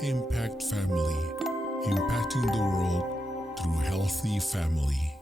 Impact Family, impacting the world through healthy family.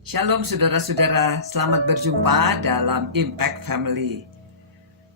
Shalom saudara-saudara, selamat berjumpa dalam Impact Family.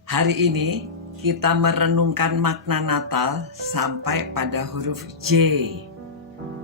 Hari ini kita merenungkan makna Natal sampai pada huruf J.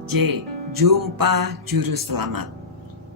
J, jumpa juru selamat.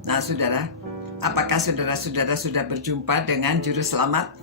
Nah saudara, apakah saudara-saudara sudah berjumpa dengan juru selamat?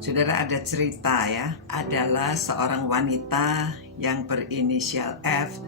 Saudara, ada cerita ya, adalah seorang wanita yang berinisial F.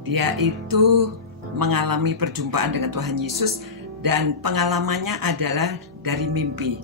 Dia itu mengalami perjumpaan dengan Tuhan Yesus dan pengalamannya adalah dari mimpi.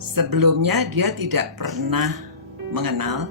Sebelumnya dia tidak pernah mengenal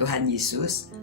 Tuhan Yesus.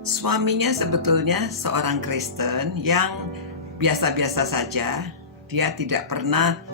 Suaminya sebetulnya seorang Kristen yang biasa-biasa saja. Dia tidak pernah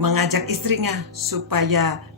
mengajak istrinya supaya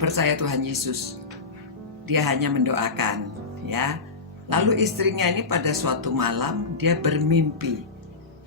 percaya Tuhan Yesus. Dia hanya mendoakan ya. Lalu istrinya ini pada suatu malam dia bermimpi.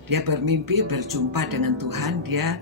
Dia bermimpi berjumpa dengan Tuhan. Dia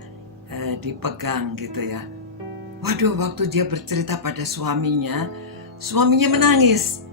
dipegang gitu ya. Waduh, waktu dia bercerita pada suaminya menangis.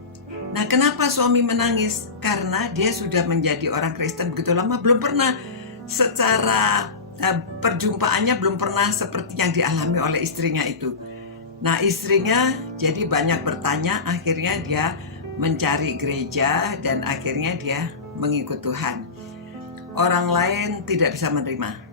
Nah, kenapa suami menangis? Karena dia sudah menjadi orang Kristen begitu lama, belum pernah secara perjumpaannya belum pernah seperti yang dialami oleh istrinya itu. Nah, istrinya jadi banyak bertanya, akhirnya dia mencari gereja dan akhirnya dia mengikut Tuhan. Orang lain tidak bisa menerima.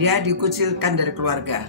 Dia dikucilkan dari keluarga.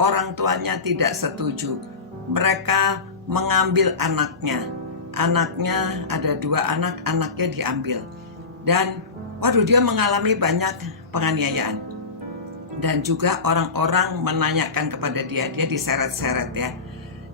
Orang tuanya tidak setuju. Mereka mengambil anaknya. Anaknya ada 2 anak, anaknya diambil. Dan waduh, dia mengalami banyak penganiayaan. Dan juga orang-orang menanyakan kepada dia diseret-seret ya.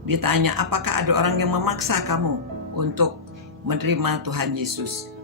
Ditanya, apakah ada orang yang memaksa kamu untuk menerima Tuhan Yesus?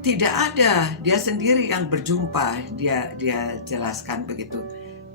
Tidak ada, dia sendiri yang berjumpa, dia jelaskan begitu.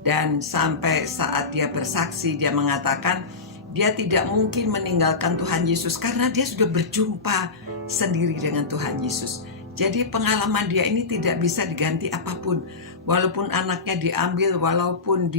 Dan sampai saat dia bersaksi, dia mengatakan dia tidak mungkin meninggalkan Tuhan Yesus karena dia sudah berjumpa sendiri dengan Tuhan Yesus. Jadi pengalaman dia ini tidak bisa diganti apapun. Walaupun anaknya diambil, walaupun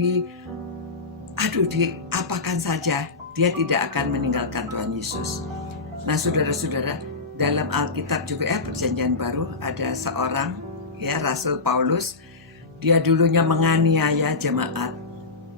diapakan saja, dia tidak akan meninggalkan Tuhan Yesus. Nah saudara-saudara, dalam Alkitab juga ya, Perjanjian Baru ada seorang ya, Rasul Paulus. Dia dulunya menganiaya jemaat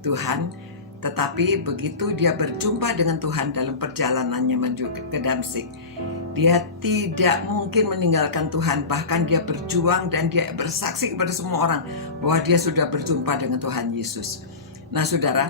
Tuhan, tetapi begitu dia berjumpa dengan Tuhan dalam perjalanannya menuju ke Damsyik, dia tidak mungkin meninggalkan Tuhan. Bahkan dia berjuang dan dia bersaksi kepada semua orang bahwa dia sudah berjumpa dengan Tuhan Yesus. Nah saudara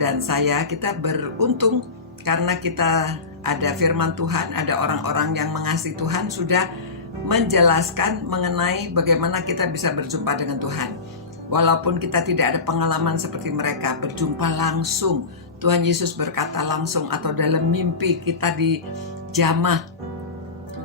dan saya, kita beruntung karena kita ada firman Tuhan, ada orang-orang yang mengasihi Tuhan sudah menjelaskan mengenai bagaimana kita bisa berjumpa dengan Tuhan. Walaupun kita tidak ada pengalaman seperti mereka, berjumpa langsung, Tuhan Yesus berkata langsung atau dalam mimpi kita dijamah,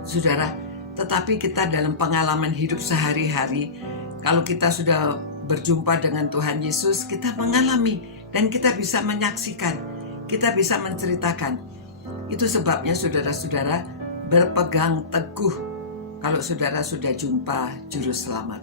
saudara. Tetapi kita dalam pengalaman hidup sehari-hari, kalau kita sudah berjumpa dengan Tuhan Yesus, kita mengalami dan kita bisa menyaksikan, kita bisa menceritakan. Itu sebabnya saudara-saudara berpegang teguh kalau saudara sudah jumpa juru selamat.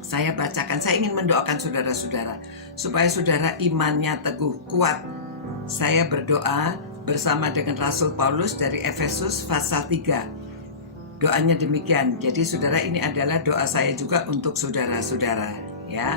Saya bacakan, saya ingin mendoakan saudara-saudara supaya saudara imannya teguh, kuat. Saya berdoa bersama dengan Rasul Paulus dari Efesus pasal 3. Doanya demikian. Jadi saudara, ini adalah doa saya juga untuk saudara-saudara ya.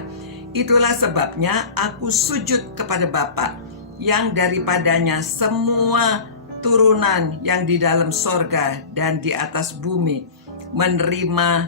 Itulah sebabnya aku sujud kepada Bapa yang daripadanya semua turunan yang di dalam sorga dan di atas bumi menerima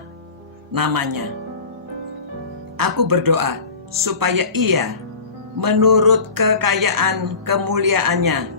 namanya. Aku berdoa supaya ia menurut kekayaan kemuliaannya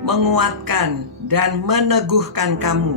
menguatkan dan meneguhkan kamu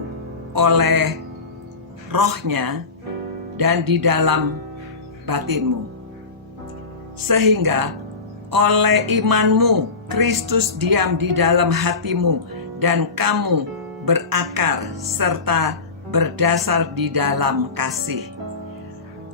oleh rohnya dan di dalam batinmu, sehingga oleh imanmu Kristus diam di dalam hatimu dan kamu berakar serta berdasar di dalam kasih.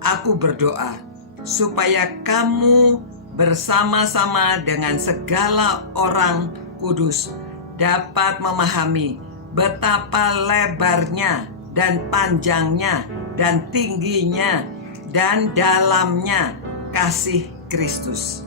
Aku berdoa supaya kamu bersama-sama dengan segala orang kudus dapat memahami betapa lebarnya dan panjangnya dan tingginya dan dalamnya kasih Kristus,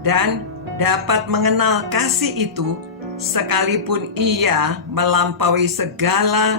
dan dapat mengenal kasih itu sekalipun ia melampaui segala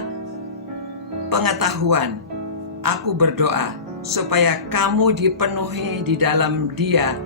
pengetahuan. Aku berdoa supaya kamu dipenuhi di dalam Dia,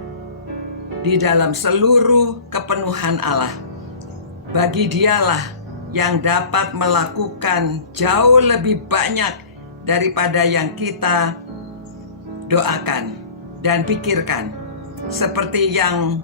di dalam seluruh kepenuhan Allah. Bagi Dialah yang dapat melakukan jauh lebih banyak daripada yang kita doakan dan pikirkan, seperti yang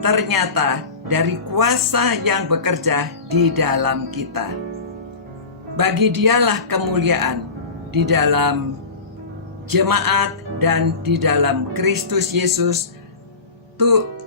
ternyata dari kuasa yang bekerja di dalam kita. Bagi Dialah kemuliaan di dalam jemaat dan di dalam Kristus Yesus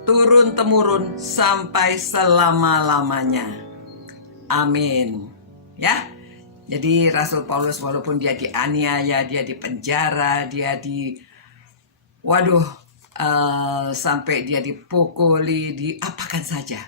turun-temurun sampai selama-lamanya. Amin. Ya. Jadi Rasul Paulus walaupun dia dianiaya, dia dipenjara, dia sampai dia dipukuli, diapakan saja,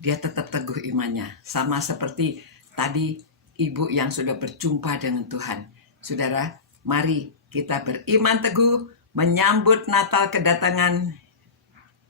dia tetap teguh imannya. Sama seperti tadi ibu yang sudah berjumpa dengan Tuhan. Saudara, mari kita beriman teguh menyambut Natal, kedatangan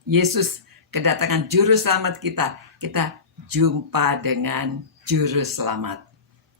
Yesus, kedatangan Juru Selamat kita. Kita jumpa dengan Juru Selamat.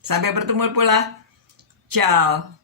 Sampai bertemu pula. Ciao.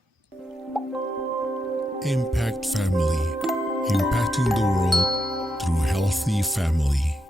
Impact Family, impacting the world through healthy family.